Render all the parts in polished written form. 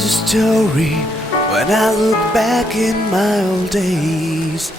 was a story when I look back in my old days,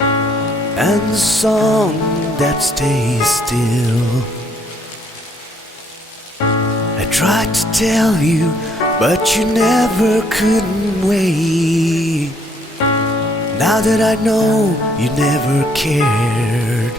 and the song that stays still. I tried to tell you, but you never couldn't wait. Now that I know you never cared.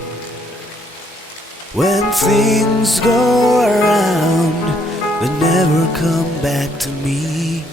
When things go around, they never come back to me,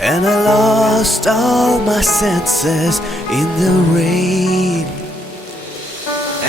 and I lost all my senses in the rain.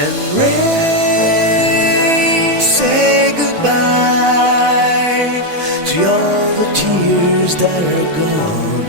And rain, say goodbye to all the tears that are gone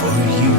for you.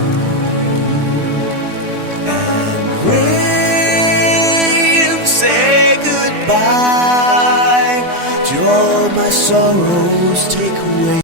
And rain, say goodbye to all my sorrows, take away